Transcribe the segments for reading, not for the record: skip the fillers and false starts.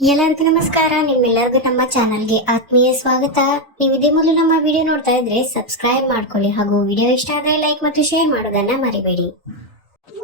ಎಲ್ಲರಿಗೂ ನಮಸ್ಕಾರ. ನಿಮ್ಮೆಲ್ಲರಿಗೂ ನಮ್ಮ ಚಾನಲ್ಗೆ ಆತ್ಮೀಯ ಸ್ವಾಗತ. ನೀವು ಇದೇ ಮೊದಲು ನಮ್ಮ ವಿಡಿಯೋ ನೋಡ್ತಾ ಇದ್ರೆ ಸಬ್ಸ್ಕ್ರೈಬ್ ಮಾಡ್ಕೊಳ್ಳಿ ಹಾಗೂ ವಿಡಿಯೋ ಇಷ್ಟ ಆದ್ರೆ ಲೈಕ್ ಮತ್ತು ಶೇರ್ ಮಾಡೋದನ್ನ ಮರಿಬೇಡಿ.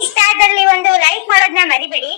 ಇಷ್ಟ ಆದಲ್ಲಿ ಒಂದು ಲೈಕ್ ಮಾಡೋದನ್ನ ಮರಿಬೇಡಿ.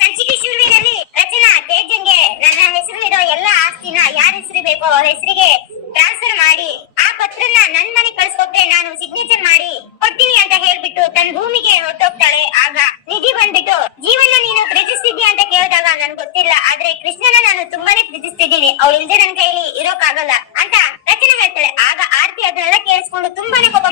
ಸಂಚಿಕೆ ಶುರುವಿನಲ್ಲಿ ರಚನಾ ತೇಜಂಗೆ ನನ್ನ ಹೆಸರು ಇರೋ ಎಲ್ಲ ಆಸ್ತಿನ ಯಾರ ಹೆಸರು ಬೇಕೋ ಅವ್ರ ಹೆಸರಿಗೆ ಟ್ರಾನ್ಸ್ಫರ್ ಮಾಡಿ ಆ ಪತ್ರನ ನನ್ ಮನೆಗೆ ಕಳ್ಸ್ಕೊಟ್ರೆ ನಾನು ಸಿಗ್ನೇಚರ್ ಮಾಡಿ ಕೊಡ್ತೀನಿ ಅಂತ ಹೇಳ್ಬಿಟ್ಟು ತನ್ನ ಭೂಮಿಗೆ ಹೊರಟೋಗ್ತಾಳೆ. ಆಗ ನಿಧಿ ಬಂದ್ಬಿಟ್ಟು ಜೀವನ ನೀನು ಪ್ರೀತಿಸ್ತಿದ್ಯಾ ಅಂತ ಕೇಳಿದಾಗ ನನ್ಗೆ ಗೊತ್ತಿಲ್ಲ, ಆದ್ರೆ ಕೃಷ್ಣನ ನಾನು ತುಂಬಾನೇ ಪ್ರೀತಿಸ್ತಿದ್ದೀನಿ, ಅವಳು ಇಲ್ದೆ ನನ್ ಕೈಲಿ ಇರೋಕ್ಕಾಗಲ್ಲ ಅಂತ ರಚನಾ ಹೇಳ್ತಾಳೆ. ಆಗ ಆರ್ತಿ ಅದನ್ನೆಲ್ಲ ಕೇಳಿಸ್ಕೊಂಡು ತುಂಬಾನೇ ಕೋಪ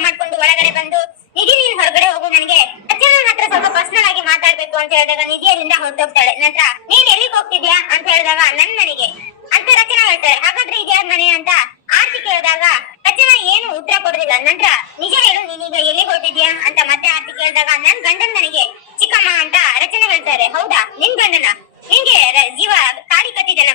ಮಾಡ್ಕೊಂಡು ಒಳಗಡೆ ಬಂದು ನಿಧಿ ನೀನ್ ಹೊರಗಡೆ ಹೋಗು, ನನಗೆ ರಚನಾ ಹತ್ರ ಸ್ವಲ್ಪ ಪರ್ಸನಲ್ ಆಗಿ ಮಾತಾಡ್ಬೇಕು ಅಂತ ಹೇಳಿದಾಗ ನಿಧಿ ಅಲ್ಲಿಂದ ಹೊರಟೋಗ್ತಾಳೆ. ನಂತರ ನೀನ್ ಎಲ್ಲಿಗೆ ಹೋಗ್ತಿದ್ಯಾ ಅಂತ ಹೇಳಿದಾಗ ನನ್ ಮನೆಗೆ ಅಂತ ರಚನಾ ಹೇಳ್ತಾಳೆ. ಹಾಗಾದ್ರೆ ಇದ್ಯಾರ ಮನೆ ಅಂತ ಆರ್ತಿ ಕೇಳಿದಾಗ ರಚನಾ ಏನು ಉತ್ತರ ಕೊಡಲಿಲ್ಲ. ನಂತರ ನಿಜ ಹೇಳು, ನೀನೀಗ ಎಲ್ಲಿಗೆ ಹೊರಟಿದ್ಯಾ ಅಂತ ಮತ್ತೆ ಆರ್ತಿ ಕೇಳಿದಾಗ ನನ್ ಗಂಡನ್ ಮನೆಗೆ ಚಿಕ್ಕಮ್ಮ ಅಂತ ರಚನಾ ಹೇಳ್ತಾರೆ. ಹೌದಾ, ನಿನ್ ಗಂಡನ ನಿಂಗೆ ಜೀವ ತಾಳಿ ಕಟ್ಟಿದ್ದಾನ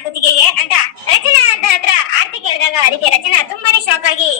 ಕುತ್ತಿಗೆಗೆ ಅಂತ ರಚನಾ ಅಂತ ಹತ್ರ ಆರ್ತಿ ಕೇಳಿದಾಗ ಅದಕ್ಕೆ ರಚನಾ ತುಂಬಾನೇ ಶಾಕ್ ಆಗಿ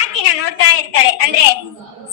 ಆರ್ತಿನ ನೋಡ್ತಾ ಇರ್ತಾಳೆ. ಅಂದ್ರೆ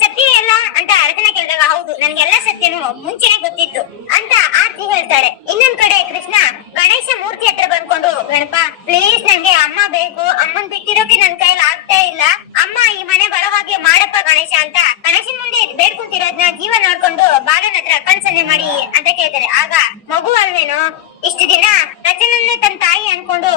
ಸತ್ಯ ಎಲ್ಲ ಅಂತ ರಚನಾ ಕೇಳಿದಾಗ ಹೌದು, ನನ್ಗೆಲ್ಲ ಸತ್ಯನು ಮುಂಚೆನೆ ಗೊತ್ತಿತ್ತು ಅಂತ ಆರ್ತಿ ಹೇಳ್ತಾಳೆ. ಇನ್ನೊಂದ್ ಕಡೆ ಕೃಷ್ಣ ಗಣೇಶ ಮೂರ್ತಿ ಹತ್ರ ಬಂದ್ಕೊಂಡು, ಗಣಪ ಪ್ಲೀಸ್ ನಂಗೆ ಅಮ್ಮ ಬೇಕು, ಅಮ್ಮನ್ ಬಿಟ್ಟಿರೋಕೆ ನನ್ ಕೈಯಲ್ಲಿ ಆಗ್ತಾ ಇಲ್ಲ, ಅಮ್ಮ ಈ ಮನೆ ಬರೋ ಹಾಗೆ ಮಾಡಪ್ಪ ಗಣೇಶ ಅಂತ ಗಣೇಶನ್ ಮುಂದೆ ಬೇಡ್ಕೊಂತಿರೋದ್ನ ಜೀವ ನೋಡ್ಕೊಂಡು ಬಾಲನ ಹತ್ರ ಕನ್ಸನ್ನೆ ಮಾಡಿ ಅಂತ ಕೇಳ್ತಾರೆ. ಆಗ ಮಗು ಅಲ್ವೇನೋ, ಇಷ್ಟು ದಿನ ರಚನನ್ನ ತನ್ನ ತಾಯಿ ಅನ್ಕೊಂಡು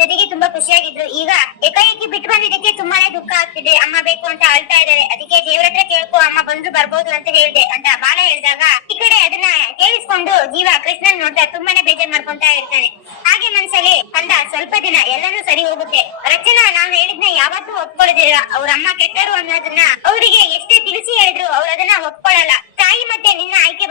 ಜೊತೆಗೆ ತುಂಬಾ ಖುಷಿಯಾಗಿದ್ರು, ಈಗ ಏಕಾಏಕಿ ಬಿಟ್ಟು ಬಂದಿದ್ದಕ್ಕೆ ತುಂಬಾನೇ ದುಃಖ ಆಗ್ತಿದೆ, ಅಮ್ಮ ಬೇಕು ಅಂತ ಅಳ್ತಾ ಇದ್ದಾರೆ, ಅದಕ್ಕೆ ದೇವ್ರ ಹತ್ರ ಕೇಳ್ಕೊ ಅಮ್ಮ ಬಂದು ಬರ್ಬೋದು ಅಂತ ಹೇಳ್ದೆ ಅಂತ ಬಾಲ ಹೇಳಿದಾಗ ಈ ಕಡೆ ಅದನ್ನ ಕೇಳಿಸ್ಕೊಂಡು ಜೀವ ಕೃಷ್ಣನ್ ನೋಡ್ತಾ ತುಂಬಾನೇ ಬೇಜಾರ್ ಮಾಡ್ಕೊಂತಾ ಇರ್ತಾನೆ. ಹಾಗೆ ಮನ್ಸಲ್ಲಿ ಅಂದ ಸ್ವಲ್ಪ ದಿನ ಎಲ್ಲಾನು ಸರಿ ಹೋಗುತ್ತೆ, ರಚನಾ ನಾವ್ ಹೇಳಿದ್ನ ಯಾವತ್ತೂ ಒಪ್ಕೊಳ್ಳೋದಿಲ್ಲ, ಅವ್ರ ಅಮ್ಮ ಕೆಟ್ಟರು ಅನ್ನೋದನ್ನ ಅವರಿಗೆ ಎಷ್ಟೇ ತಿಳಿಸಿ ಹೇಳಿದ್ರು ಅವ್ರ ಅದನ್ನ ಒಪ್ಕೊಳ್ಳಲ್ಲ. ತಾಯಿ ಮತ್ತೆ ನಿನ್ನ ಆಯ್ಕೆ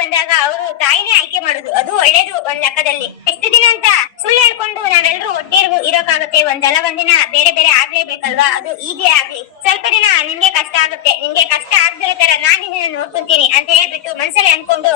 ಬಂದಾಗ ಅವರು ತಾಯಿನೇ ಆಯ್ಕೆ ಮಾಡುದು, ಅದು ಒಳ್ಳೇದು ಒಂದ್ ಲೆಕ್ಕದಲ್ಲಿ. ಎಷ್ಟು ದಿನ ಅಂತ ಸುಳ್ಳು ಹೇಳ್ಕೊಂಡು ನಾವೆಲ್ಲರೂ ಒಟ್ಟೆ ಇರೋಕ್ಕಾಗುತ್ತೆ, ಒಂದಲ್ಲ ಒಂದಿನ ಬೇರೆ ಬೇರೆ ಆಗ್ಲೇಬೇಕಲ್ವಾ, ಅದು ಈಜಿ ಆಗ್ಲಿ, ಸ್ವಲ್ಪ ದಿನ ನಿನ್ಗೆ ಕಷ್ಟ ಆಗುತ್ತೆ, ನಿನ್ಗೆ ಕಷ್ಟ ಆಗದಿರೋ ತರ ನಾನ್ ನಿನ್ನ ನೋಡ್ಕೊಂತೀನಿ ಅಂತ ಹೇಳ್ಬಿಟ್ಟು ಮನ್ಸಲ್ಲಿ ಅನ್ಕೊಂಡು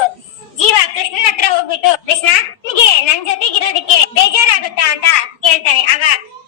ಜೀವ ಕೃಷ್ಣನ ಹತ್ರ ಹೋಗ್ಬಿಟ್ಟು, ಕೃಷ್ಣ ನಿನಗೆ ನನ್ ಜೊತೆಗಿರೋದಕ್ಕೆ ಬೇಜಾರಾಗುತ್ತಾ ಅಂತ ಕೇಳ್ತಾನೆ. ಆಗ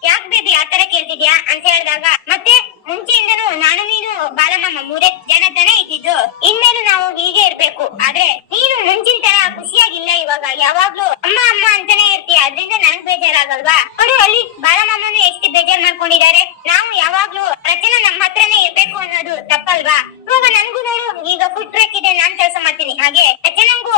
ಯಾಕ್ ಬೇಬಿ ಆತರ ಕೇಳ್ತಿದ್ಯಾ ಅಂತ ಹೇಳಿದಾಗ ಮತ್ತೆ ಮುಂಚೆಯಿಂದನೂ ನಾನು ನೀನು ಬಾಲಮ್ಮ ಮೂರೇ ಜನ ತಾನೇ ಇದ್ದಿದ್ದು, ಇನ್ಮೇಲೆ ನಾವು ಹೀಗೆ ಇರ್ಬೇಕು, ಆದ್ರೆ ನೀನು ಮುಂಚಿನ ತರ ಖುಷಿಯಾಗಿಲ್ಲ, ಇವಾಗ ಯಾವಾಗ್ಲೂ ಅಮ್ಮ ಅಮ್ಮ ಅಂತಾನೆ ಇರ್ತೀಯ, ಅದ್ರಿಂದ ನನಗ್ ಬೇಜಾರಾಗಲ್ವಾ? ನೋಡು ಅಲ್ಲಿ ಬಾಲಮ್ಮನು ಎಷ್ಟು ಬೇಜಾರ್ ಮಾಡ್ಕೊಂಡಿದ್ದಾರೆ, ನಾವು ಯಾವಾಗ್ಲೂ ರಚನಾ ನಮ್ಮ ಹತ್ರನೇ ಇರ್ಬೇಕು ಅನ್ನೋದು ತಪ್ಪಲ್ವಾ? ಇವಾಗ ನನ್ಗೂ ನೋಡು, ಈಗ ಫುಡ್ ಬ್ರೇಕ್ ಇದೆ, ನಾನ್ ಕೆಲಸ ಮಾಡ್ತೀನಿ, ಹಾಗೆ ರಚನಂಗೂ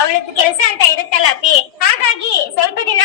ಅವಳದ್ದು ಕೆಲಸ ಅಂತ ಇರುತ್ತಲ್ಲ ಅಪ್ಪಿ, ಹಾಗಾಗಿ ಸ್ವಲ್ಪ ದಿನ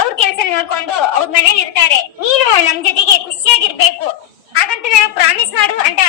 ಅವ್ರ ಕೆಲಸ ನೋಡ್ಕೊಂಡು ಅವ್ರ ಮನೇಲಿ ಇರ್ತಾರೆ, ನೀನು ನಮ್ ಜೊತೆಗೆ ಖುಷಿಯಾಗಿರ್ಬೇಕು, ಹಾಗಂತ ನಾನು ಪ್ರಾಮಿಸ್ ಮಾಡು ಅಂತ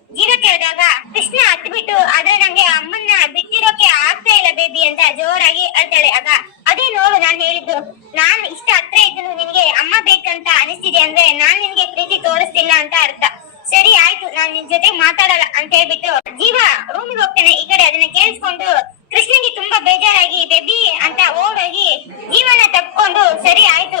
ಜೀವ ಕೇಳಿದಾಗ ಕೃಷ್ಣ ಹತ್ತು ಬಿಟ್ಟು, ಆದ್ರೆ ನಂಗೆ ಅಮ್ಮನ್ನ ಬಿಟ್ಟಿರೋಕೆ ಆಗ್ತಾ ಇಲ್ಲ ಬೇಬಿ ಅಂತ ಜೋರಾಗಿ ಅಳ್ತಾಳೆ. ಆಗ ಅದೇ ನೋಡು ನಾನ್ ಹೇಳಿದ್ದು, ನಾನ್ ಇಷ್ಟ ಹತ್ರ ಇದ್ದು ನಿನ್ಗೆ ಅಮ್ಮ ಬೇಕಂತ ಅನಿಸ್ತಿದೆ ಅಂದ್ರೆ ನಾನ್ ನಿನ್ಗೆ ಪ್ರೀತಿ ತೋರಿಸ್ತಿಲ್ಲ ಅಂತ ಅರ್ಥ. ಸರಿ ಆಯ್ತು, ನಾನ್ ನಿನ್ ಜೊತೆ ಮಾತಾಡಲ್ಲ ಅಂತ ಹೇಳ್ಬಿಟ್ಟು ಜೀವ ರೂಮಿಗೆ ಹೋಗ್ತಾನೆ. ಈ ಕಡೆ ಅದನ್ನ ಕೇಳಿಸ್ಕೊಂಡು ಕೃಷ್ಣನ್ಗೆ ತುಂಬಾ ಬೇಜಾರಾಗಿ ಬೇಬಿ ಅಂತ ಓಡೋಗಿ ಜೀವನ ತಪ್ಕೊಂಡು, ಸರಿ ಆಯ್ತು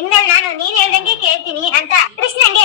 ಇನ್ಮೇಲೆ ನಾನು ನೀನ್ ಹೇಳ್ದಂಗೆ ಕೇಳ್ತೀನಿ ಅಂತ ಕೃಷ್ಣನ್ಗೆ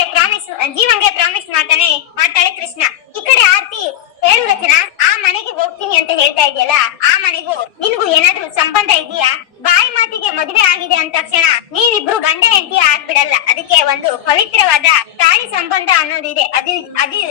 ಜೀವನ್ಗೆ ಪ್ರಾಮಿಸ್ ಮಾಡ್ತಾಳೆ ಕೃಷ್ಣ. ಈ ಕಡೆ ಆರ್ತಿ ಹೇಳು ರಚನಾ, ಆ ಮನೆಗೆ ಹೋಗ್ತೀನಿ ಅಂತ ಹೇಳ್ತಾ ಇದೆಯಲ್ಲ, ಆ ಮನೆಗೂ ನಿನ್ಗೂ ಏನಾದ್ರೂ ಸಂಬಂಧ ಇದೆಯಾ? ಬಾಯಿ ಮಾತಿಗೆ ಮದುವೆ ಆಗಿದೆ ಅಂದ ತಕ್ಷಣ ನೀವಿಬ್ರು ಗಂಡ ಹೆಂಡತಿ ಆಗ್ಬಿಡಲ್ಲ, ಅದಕ್ಕೆ ಒಂದು ಪವಿತ್ರವಾದ ತಾಳಿ ಸಂಬಂಧ ಅನ್ನೋದಿದೆ, ಅದು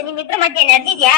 ನಿಮ್ಮಿಬ್ರ ಮಧ್ಯೆ ನಡೆದಿದ್ಯಾ?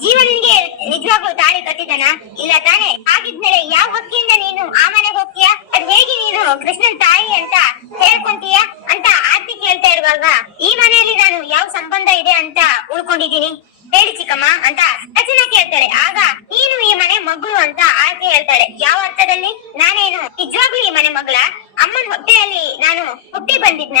ಜೀವನಿಗೆ ನಿಜವಾಗ್ಲೂ ತಾಳಿ ಕಟ್ಟಿದನ? ಇಲ್ಲ ತಾನೆ? ಆಗಿದ್ಮೇಲೆ ಯಾವ ಹಕ್ಕಿಯಿಂದ ನೀನು ಆ ಮನೆಗೆ ಹೋಗ್ತೀಯಾ? ಅದ್ ಹೇಗೆ ನೀನು ಕೃಷ್ಣನ್ ತಾಯಿ ಅಂತ ಹೇಳ್ಕೊಂತೀಯ ಅಂತ ಆರ್ತಿ ಕೇಳ್ತಾ ಇರುವಾಗ ಈ ಮನೆಯಲ್ಲಿ ನಾನು ಯಾವ ಸಂಬಂಧ ಇದೆ ಅಂತ ಉಳ್ಕೊಂಡಿದ್ದೀನಿ ಹೇಳಿ ಚಿಕ್ಕಮ್ಮ ಅಂತ ರಚನಾ ಕೇಳ್ತಾಳೆ. ಆಗ ನೀನು ಈ ಮನೆ ಮಗಳು ಅಂತ ಆರ್ತಿ ಹೇಳ್ತಾಳೆ. ಯಾವ ಅರ್ಥದಲ್ಲಿ? ನಾನೇನು ನಿಜವಾಗ್ಲೂ ಈ ಮನೆ ಮಗಳ? ಅಮ್ಮನ ಹೊಟ್ಟೆಯಲ್ಲಿ ನಾನು ಹುಟ್ಟಿ ಬಂದಿದ್ನ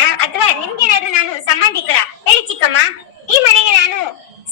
ಅಥವಾ ನಿಮ್ಗೇನಾದ್ರೂ ನಾನು ಸಂಬಂಧಿಕರ? ಹೇಳಿ ಚಿಕ್ಕಮ್ಮ, ಈ ಮನೆಗೆ ನಾನು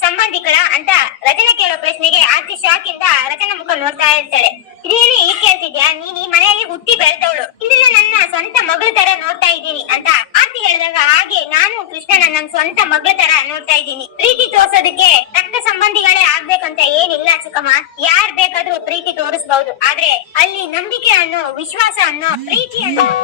ಸಂಬಂಧಿಕರ ಅಂತ ರಚನಾ ಕೇಳೋ ಪ್ರಶ್ನೆಗೆ ಆರ್ತಿ ಶಾಕ್ ಇಂದ ರಚನಾ ಮುಖ ನೋಡ್ತಾ ಇರ್ತಾಳೆ. ಇದೇನು ಈಗ ಕೇಳ್ತಿದ್ಯಾ? ನೀನ್ ಈ ಮನೆಯಲ್ಲಿ ಹುಟ್ಟಿ ಬೆಳೆದವಳು, ಇದನ್ನ ನನ್ನ ಸ್ವಂತ ಮಗಳ ತರ ನೋಡ್ತಾ ಇದ್ದೀನಿ ಅಂತ ಆರ್ತಿ ಹೇಳಿದಾಗ, ಹಾಗೆ ನಾನು ಕೃಷ್ಣ ನನ್ನ ಸ್ವಂತ ಮಗಳ ತರ ನೋಡ್ತಾ ಇದ್ದೀನಿ, ಪ್ರೀತಿ ತೋರ್ಸೋದಕ್ಕೆ ರಕ್ತ ಸಂಬಂಧಿಗಳೇ ಆಗ್ಬೇಕಂತ ಏನಿಲ್ಲ ಚಿಕ್ಕಮ್ಮ, ಯಾರ್ ಬೇಕಾದ್ರೂ ಪ್ರೀತಿ ತೋರಿಸಬಹುದು, ಆದ್ರೆ ಅಲ್ಲಿ ನಂಬಿಕೆ ಅನ್ನೋ, ವಿಶ್ವಾಸ ಅನ್ನೋ, ಪ್ರೀತಿ ಅನ್ನೋ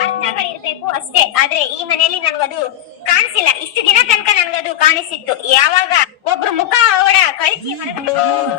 ಅರ್ಥಗಳಿರ್ಬೇಕು ಅಷ್ಟೇ. ಆದ್ರೆ ಈ ಮನೆಯಲ್ಲಿ ನನ್ಗದು ಕಾಣಿಸಿಲ್ಲ, ಇಷ್ಟು ದಿನ ತನಕ ನನ್ಗದು ಕಾಣಿಸಿತ್ತು, ಯಾವಾಗ ಒಬ್ರು ಮುಖ ಅವಳ ಕಳಿಸಿ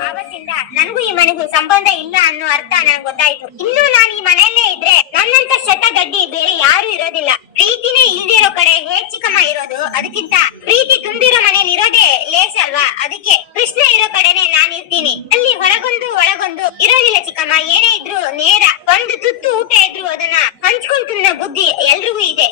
ಆವತ್ತಿಂದ ನನಗೂ ಈ ಮನೆಗೂ ಸಂಬಂಧ ಇಲ್ಲ ಅನ್ನೋ ಅರ್ಥ ನನಗೆ ಗೊತ್ತಾಯ್ತು. ಇನ್ನು ನಾನು ಈ ಮನೆಯಲ್ಲೇ ಇದ್ರೆ ನನ್ನಂತ ಶತಗಡ್ಡಿ ಬೇರೆ ಯಾರು ಇರೋದಿಲ್ಲ, ಪ್ರೀತಿನೇ ಇಲ್ದಿರೋ ಕಡೆ ಹೇಗ್ ಚಿಕ್ಕಮ್ಮ ಇರೋದು? ಅದಕ್ಕಿಂತ ಪ್ರೀತಿ ತುಂಬಿರೋ ಮನೇಲಿ ಇರೋದೇ ಲೇಸ ಅಲ್ವಾ? ಅದಕ್ಕೆ ಕೃಷ್ಣ ಇರೋ ಕಡೆನೆ ನಾನು ಇರ್ತೀನಿ, ಅಲ್ಲಿ ಹೊರಗೊಂದು ಒಳಗೊಂದು ಇರೋದಿಲ್ಲ ಚಿಕ್ಕಮ್ಮ. ಏನೇ ಇದ್ರು ನೇರ, ಒಂದು ತುತ್ತು ಊಟ ಇದ್ರು ಅದನ್ನ ಹಂಚ್ಕೊಂಡ್ ತಿನ್ನೋ ಬುದ್ಧಿ ಎಲ್ರಿಗೂ ಇದೆ.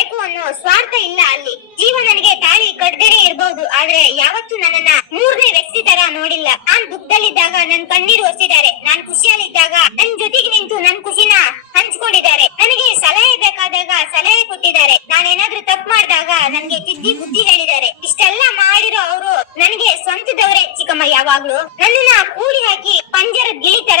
ಅನ್ನೋ ಸ್ವಾರ್ಥ ಇಲ್ಲ ಅಲ್ಲಿ. ಜೀವ ನನಗೆ ತಾಳಿ ಕಡ್ದೇನೆ ಇರಬಹುದು, ಆದ್ರೆ ಯಾವತ್ತೂ ನನ್ನನ್ನ ಮೂರನೇ ವ್ಯಕ್ತಿ ತರ ನೋಡಿಲ್ಲ. ನಾನ್ ದುಃಖದಲ್ಲಿದ್ದಾಗ ನನ್ ಕಣ್ಣೀರು ಒರೆಸಿದ್ದಾರೆ, ನಾನ್ ಖುಷಿಯಲ್ಲಿದ್ದಾಗ ನನ್ ಜೊತೆಗೆ ನಿಂತು ನನ್ ಖುಷಿನ ಹಂಚ್ಕೊಂಡಿದ್ದಾರೆ, ನನಗೆ ಸಲಹೆ ಬೇಕಾದಾಗ ಸಲಹೆ ಕೊಟ್ಟಿದ್ದಾರೆ, ನಾನೇನಾದ್ರೂ ತಪ್ಪು ಮಾಡಿದಾಗ ನನ್ಗೆ ತಿದ್ದಿ ಬುದ್ಧಿ ಹೇಳಿದ್ದಾರೆ. ಇಷ್ಟೆಲ್ಲ ಮಾಡಿರೋ ಅವರು ನನಗೆ ಸ್ವಂತದವರೇ ಚಿಕ್ಕಮ್ಮ. ಯಾವಾಗ್ಲೂ ನನ್ನನ್ನ ಕೂಡಿ ಹಾಕಿ ಪಂಜರದ ಗಿಳಿ ತರ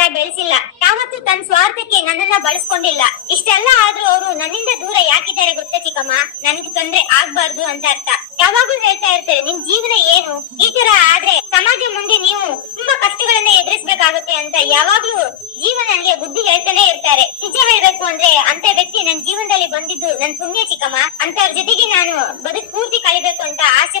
ಬೆಳೆಸಿಲ್ಲ, ಯಾವತ್ತೂ ತನ್ನ ಸ್ವಾರ್ಥಕ್ಕೆ ನನ್ನನ್ನ ಬಳಸ್ಕೊಂಡಿಲ್ಲ. ಇಷ್ಟೆಲ್ಲ ಆದ್ರೂ ಅವರು ನನ್ನಿಂದ ದೂರ ಯಾಕಿದ್ದಾರೆ ಗೊತ್ತಾ ಚಿಕ್ಕಮ್ಮ? ನನಗೆ ತೊಂದ್ರೆ ಆಗ್ಬಾರ್ದು ಅಂತ ಅರ್ಥ. ಯಾವಾಗ್ಲೂ ಹೇಳ್ತಾ ಇರ್ತಾರೆ, ನಿಮ್ ಜೀವನ ಏನು, ಈ ತರ ಆದ್ರೆ ಸಮಾಜ ಮುಂದೆ ನೀವು ತುಂಬಾ ಕಷ್ಟಗಳನ್ನ ಎದುರಿಸಬೇಕಾಗುತ್ತೆ ಅಂತ ಯಾವಾಗ್ಲೂ ಜೀವ ನನಗೆ ಬುದ್ಧಿ ಹೇಳ್ತಾನೆ ಇರ್ತಾರೆ. ನಿಜ ಹೇಳ್ಬೇಕು ಅಂದ್ರೆ ಅಂತ ವ್ಯಕ್ತಿ ನನ್ ಜೀವನದಲ್ಲಿ ಬಂದಿದ್ದು ನನ್ ಪುಣ್ಯ ಚಿಕ್ಕಮ್ಮ. ಅಂತವ್ರ ಜೊತೆಗೆ ನಾನು ಬದುಕು ಪೂರ್ತಿ ಕಳಿಬೇಕು ಅಂತ ಆಸೆ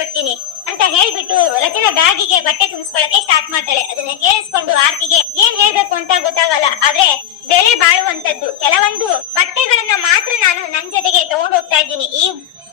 ಪಡ್ತೀನಿ ಅಂತ ಹೇಳ್ಬಿಟ್ಟು ರಚನಾ ಬ್ಯಾಗಿಗೆ ಬಟ್ಟೆ ತುಂಬಿಸ್ಕೊಳಕ್ಕೆ ಸ್ಟಾರ್ಟ್ ಮಾಡ್ತಾಳೆ. ಅದನ್ನ ಕೇಳಿಸ್ಕೊಂಡು ಆರ್ತಿಗೆ ಏನ್ ಹೇಳ್ಬೇಕು ಅಂತ ಗೊತ್ತಾಗಲ್ಲ. ಆದ್ರೆ ಬೆಲೆ ಬಾಳುವಂತದ್ದು ಕೆಲವೊಂದು ಬಟ್ಟೆಗಳನ್ನ ಮಾತ್ರ ನಾನು ನನ್ ಜೊತೆಗೆ ತಗೊಂಡ್ ಹೋಗ್ತಾ ಇದ್ದೀನಿ. ಈ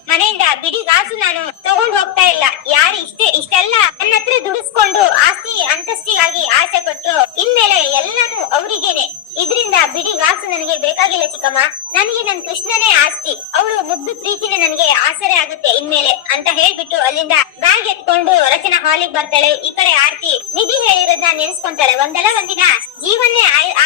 ಮನೆಯಿಂದ ಬಿಡಿಗಾಸು ನಾನು ತಗೊಂಡ್ ಹೋಗ್ತಾ ಇಲ್ಲ. ಯಾರು ಇಷ್ಟೆಲ್ಲ ನನ್ನ ಹತ್ರ ದುಡಿಸ್ಕೊಂಡು ಆಸ್ತಿ ಅಂತಸ್ತಿಗಾಗಿ ಆಸೆ ಪಟ್ರು ಇನ್ಮೇಲೆ ಎಲ್ಲಾನು ಅವರಿಗೇನೆ. ಇದರಿಂದ ಬಿಡಿಗಾಸು ನನಗೆ ಬೇಕಾಗಿಲ್ಲ ಚಿಕ್ಕಮ್ಮ. ನನಗೆ ನನ್ ಕೃಷ್ಣನೇ ಆಸ್ತಿ, ಅವಳು ಮುದ್ದು ಪ್ರೀತಿನೇ ನನಗೆ ಆಸರೆ ಆಗುತ್ತೆ ಇನ್ಮೇಲೆ ಅಂತ ಹೇಳ್ಬಿಟ್ಟು ಅಲ್ಲಿಂದ ಬ್ಯಾಗ್ ಎತ್ಕೊಂಡು ರಚನಾ ಹಾಲಿಗೆ ಬರ್ತಾಳೆ. ಈ ಕಡೆ ಆರ್ತಿ ನಿಧಿ ಹೇಳಿರೋದನ್ನ ನೆನೆಸ್ಕೊಂತಾಳೆ. ಒಂದಲ್ಲ ಒಂದಿನ ಜೀವನ್ನೇ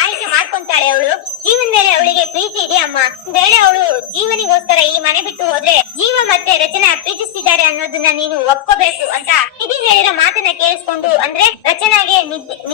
ಆಯ್ಕೆ ಮಾಡ್ಕೊಂತಾಳೆ. ಅವಳು ಜೀವನ ಮೇಲೆ ಅವಳಿಗೆ ಪ್ರೀತಿ ಇದೆ ಅಮ್ಮ. ಬೇಳೆ ಅವಳು ಜೀವನಿಗೋಸ್ಕರ ಈ ಮನೆ ಬಿಟ್ಟು ಹೋದ್ರೆ ಜೀವ ಮತ್ತೆ ರಚನಾ ಪ್ರೀತಿಸ್ತಿದ್ದಾರೆ ಅನ್ನೋದನ್ನ ನೀನು ಒಪ್ಕೋಬೇಕು ಅಂತ ನಿಧಿ ಹೇಳಿರೋ ಮಾತನ್ನ ಕೇಳಿಸ್ಕೊಂಡು, ಅಂದ್ರೆ ರಚನಾಗೆ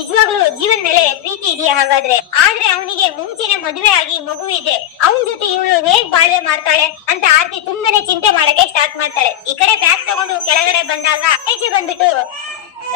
ನಿಜವಾಗ್ಲೂ ಜೀವನ ಮೇಲೆ ಪ್ರೀತಿ ಇದೆಯಾ ಹಾಗಾದ್ರೆ? ಆದ್ರೆ ಅವನಿಗೆ ಮುಂಚೆನೆ ಮದುವೆ ಆಗಿ ಮಗು ಇದೆ, ಅವನ ಜೊತೆ ಇವಳು ಹೇಗ್ ಬಾಳ್ವೆ ಮಾಡ್ತಾಳೆ ಅಂತ ಆರ್ತಿ ತುಂಬಾನೇ ಚಿಂತೆ ಮಾಡಕ್ಕೆ ಸ್ಟಾರ್ಟ್ ಮಾಡ್ತಾಳೆ. ಈ ಕಡೆ ಬ್ಯಾಗ್ ತಗೊಂಡು ಕೆಳಗಡೆ ಬಂದಾಗ ಹೆಜ್ಜೆ ಬಂದ್ಬಿಟ್ಟು,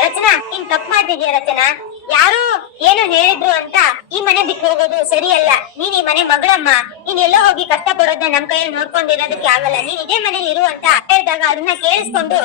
ರಚನಾ ನೀನ್ ತಪ್ಪು ಮಾಡ್ತಿದ್ಯಾ ರಚನಾ, ಯಾರೋ ಏನೋ ಹೇಳಿದ್ರು ಅಂತ ಈ ಮನೆ ಬಿಟ್ಟು ಹೋಗೋದು ಸರಿಯಲ್ಲ. ನೀನ್ ಈ ಮನೆ ಮಗಳಮ್ಮ, ನೀನ್ ಎಲ್ಲೋ ಹೋಗಿ ಕಷ್ಟ ಪಡೋದನ್ನ ನಮ್ ಕೈಯಲ್ಲಿ ನೋಡ್ಕೊಂಡಿರೋದಕ್ಕೆ ಆಗಲ್ಲ, ನೀನ್ ಇದೇ ಮನೇಲಿ ಇರು ಅಂತ ಹೇಳಿದಾಗ ಅದನ್ನ ಕೇಳಿಸ್ಕೊಂಡು,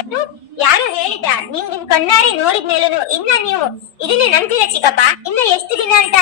ಯಾರು ಹೇಳಿದ, ನೀವು ನಿಮ್ ಕಣ್ಣಾರೆ ನೋಡಿದ್ಮೇಲೂ ಇನ್ನ ನೀವು ಇದನ್ನೇ ನಂಬ್ತೀರಾ ಚಿಕ್ಕಪ್ಪ? ಇನ್ನ ಎಷ್ಟು ದಿನ ಅಂತ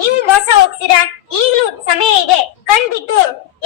ನೀವು ಮೋಸ ಹೋಗ್ತೀರಾ? ಈಗ್ಲೂ ಸಮಯ ಇದೆ, ಕಣ್ ಬಿಟ್ಟು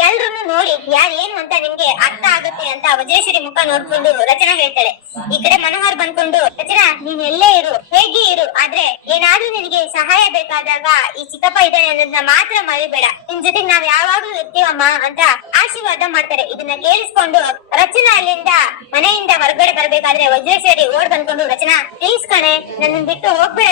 ಎಲ್ರನ್ನು ನೋಡಿ ಯಾರು ಏನು ಅಂತ ನಿಮ್ಗೆ ಅರ್ಥ ಆಗುತ್ತೆ ಅಂತ ವಜ್ರೇಶ್ವರಿ ಮುಖ ನೋಡ್ಕೊಂಡು ರಚನಾ ಹೇಳ್ತಾಳೆ. ಈ ಕಡೆ ಮನೋಹರ್ ಬಂದ್ಕೊಂಡು, ರಚನಾ ನೀನ್ ಎಲ್ಲೇ ಇರು, ಹೇಗೆ ಇರು, ಆದ್ರೆ ಏನಾದ್ರೂ ನಿನಗೆ ಸಹಾಯ ಬೇಕಾದಾಗ ಈ ಚಿಕ್ಕಪ್ಪ ಇದ್ದಾನೆ ಅನ್ನೋದನ್ನ ಮಾತ್ರ ಮರಿಬೇಡ, ನಿನ್ ಜೊತೆಗೆ ನಾವ್ ಯಾವಾಗ್ಲೂ ಇರ್ತೀವಮ್ಮ ಅಂತ ಆಶೀರ್ವಾದ ಮಾಡ್ತಾರೆ. ಇದನ್ನ ಕೇಳಿಸ್ಕೊಂಡು ರಚನಾ ಅಲ್ಲಿಂದ ಮನೆಯಿಂದ ಹೊರಗಡೆ ಬರ್ಬೇಕಾದ್ರೆ ವಜ್ರೇಶ್ವರಿ ಓಡ್ ಬಂದ್ಕೊಂಡು, ರಚನಾ ಪ್ಲೀಸ್ ಕಣೆ, ನನ್ನ ಬಿಟ್ಟು ಹೋಗ್ಬೇಡ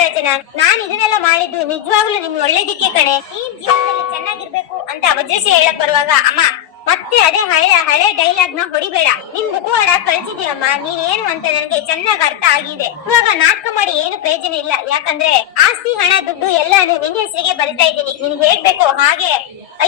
ರಚನಾ, ನಾನ್ ಇದನ್ನೆಲ್ಲ ಮಾಡಿದ್ದು ನಿಜವಾಗ್ಲೂ ನಿಮ್ ಒಳ್ಳೇದಕ್ಕೆ ಕಣೆ, ಈ ಜೀವನದಲ್ಲಿ ಚೆನ್ನಾಗಿರ್ಬೇಕು ಅಂತ ವಜ್ರೇಶ್ವರಿ ಹೇಳಕ್ ಬರುವಾಗ, ಅಮ್ಮ ಮತ್ತೆ ಅದೇ ಹಳೆ ಡೈಲಾಗ್ ನ ಹೊಡಿಬೇಡ, ನಿನ್ ಮುಖವಾಡ ಕಳ್ಸಿದ್ಯಮ್ಮ, ನೀನ್ ಏನು ಅಂತ ನನಗೆ ಚೆನ್ನಾಗಿ ಅರ್ಥ ಆಗಿದೆ. ಇವಾಗ ನಾಟಕ ಮಾಡಿ ಏನು ಪ್ರಯೋಜನ ಇಲ್ಲ, ಯಾಕಂದ್ರೆ ಆಸ್ತಿ ಹಣ ದುಡ್ಡು ಎಲ್ಲಾನು ನಿನ್ನ ಹೆಸರಿಗೆ ಬರಿತಾ ಇದ್ದೀನಿ, ನಿನ್ಗೆ ಹೇಗ್ ಬೇಕೋ ಹಾಗೆ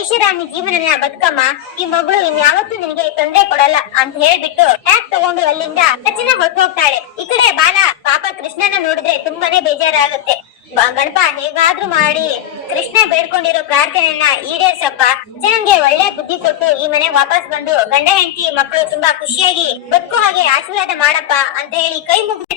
ಐಷಾರಾಮಿ ಜೀವನನ ಬದುಕಮ್ಮ, ಈ ಮಗಳು ಇನ್ಯಾವತ್ತೂ ನಿನಗೆ ತೊಂದರೆ ಕೊಡಲ್ಲ ಅಂತ ಹೇಳ್ಬಿಟ್ಟು ಟ್ಯಾಗ್ ತಗೊಂಡು ಅಲ್ಲಿಂದ ರಚನಾ ಹೊರಟೋಗ್ತಾಳೆ. ಈ ಕಡೆ ಬಾಲ ಪಾಪ ಕೃಷ್ಣನ ನೋಡಿದ್ರೆ ತುಂಬಾನೇ ಬೇಜಾರಾಗುತ್ತೆ. ಗಣಪ ಹೇಗಾದ್ರೂ ಮಾಡಿ ಕೃಷ್ಣ ಬೇಡ್ಕೊಂಡಿರೋ ಪ್ರಾರ್ಥನೆಯನ್ನ ಈಡೇರ್ಸಪ್ಪ, ಜನಂಗೆ ಒಳ್ಳೆ ಬುದ್ಧಿ ಕೊಟ್ಟು ಈ ಮನೆ ವಾಪಸ್ ಬಂದು ಗಂಡ ಹೆಂಡತಿ ಮಕ್ಕಳು ತುಂಬಾ ಖುಷಿಯಾಗಿ ಬದುಕೋ ಹಾಗೆ ಆಶೀರ್ವಾದ ಮಾಡಪ್ಪ ಅಂತ ಹೇಳಿ ಕೈ ಮುಗಿದು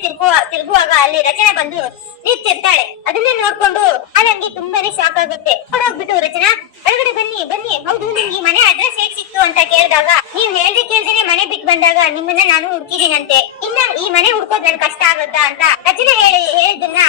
ತಿರುಗುವಾಗ ಅಲ್ಲಿ ರಚನಾ ಬಂದು ನಿಂತಿರ್ತಾಳೆ. ಅದನ್ನ ನೋಡ್ಕೊಂಡು ಅಲ್ಲಂಗೆ ತುಂಬಾನೇ ಶಾಕ್ ಆಗುತ್ತೆ. ಹೊರಗೋಗ್ಬಿಟ್ಟು, ರಚನಾ ಒಳಗಡೆ ಬನ್ನಿ ಬನ್ನಿ, ಹೌದು ನಿಮ್ಗೆ ಈ ಮನೆ ಅಡ್ರೆಸ್ ಹೇಗ್ ಸಿಕ್ತು ಅಂತ ಕೇಳಿದಾಗ, ನೀವ್ ಕೇಳ್ದೇನೆ ಮನೆ ಬಿಟ್ಟು ಬಂದಾಗ ನಿಮ್ಮನ್ನ ನಾನು ಹುಡುಕಿದೀನಂತೆ, ಇನ್ನ ಈ ಮನೆ ಹುಡ್ಕೋದ್ ನನ್ ಕಷ್ಟ ಆಗುತ್ತಾ ಅಂತ ರಚನಾ ಹೇಳಿದ್ದನ್ನ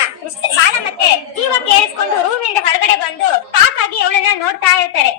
ಬಾಲ ಮತ್ತೆ ಜೀವ ಕೇಳಿಸ್ಕೊಂಡು ರೂಮಿಂದ ಹೊರಗಡೆ ಬಂದು ಸಾಕಾಗಿ ಅವಳನ್ನ ನೋಡ್ತಾ ಇರ್ತಾರೆ.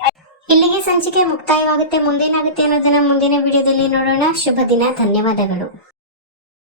ಇಲ್ಲಿಗೆ ಸಂಚಿಕೆ ಮುಕ್ತಾಯವಾಗುತ್ತೆ. ಮುಂದೇನಾಗುತ್ತೆ ಅನ್ನೋದನ್ನ ಮುಂದಿನ ವಿಡಿಯೋದಲ್ಲಿ ನೋಡೋಣ. ಶುಭ ದಿನ. ಧನ್ಯವಾದಗಳು.